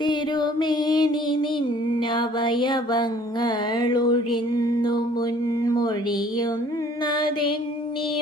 തിരുമേനി നിന്നവയവങ്ങളൊഴിന്നു മുൻമൊഴിയുന്നതെന്നി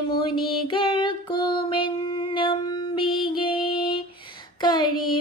മുനികൾക്കുമെന്നമ്പികേ കഴിവില്ലയൊന്നും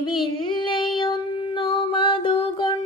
അതുകൊണ്ടെനിക്കിന്നു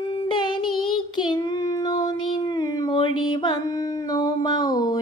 നിൻമൊഴി വന്നു മൗനനിലയായി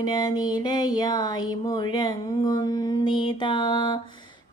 മുഴങ്ങുന്നിതാ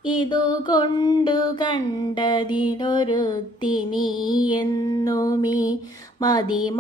ഇതുകൊണ്ടു കണ്ടതിലൊരുത്തിനിയെന്നുമീ മതിമണ്ഡലത്തോടു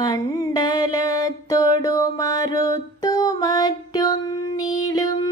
മറുത്തു മറ്റൊന്നിലും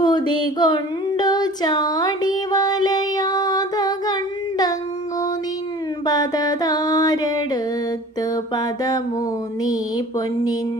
കുതികൊണ്ടു ചാടി വലയാത കണ്ടങ്ങു നിൻ പദതാരടുത്ത് പദമു നീ പൊന്നിൻ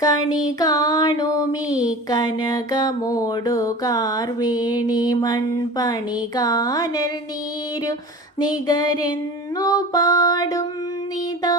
കണി കാണുമീ കനകമോടു കാർവേണി മൺപണി കാനൽ നീരു നികരെന്നു പാടും നിതാ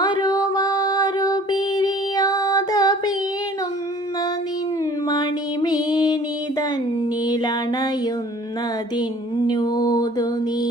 പിണിയാറുമാറു പിരിയാത പീണുന്ന നിൻ മണിമേനി തന്നിലണയുന്നതിന്നൂതു നീ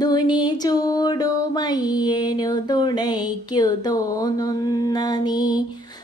ധുനി ചൂടുമയ്യനു തുണയ്ക്കു തോന്നുന്ന നീ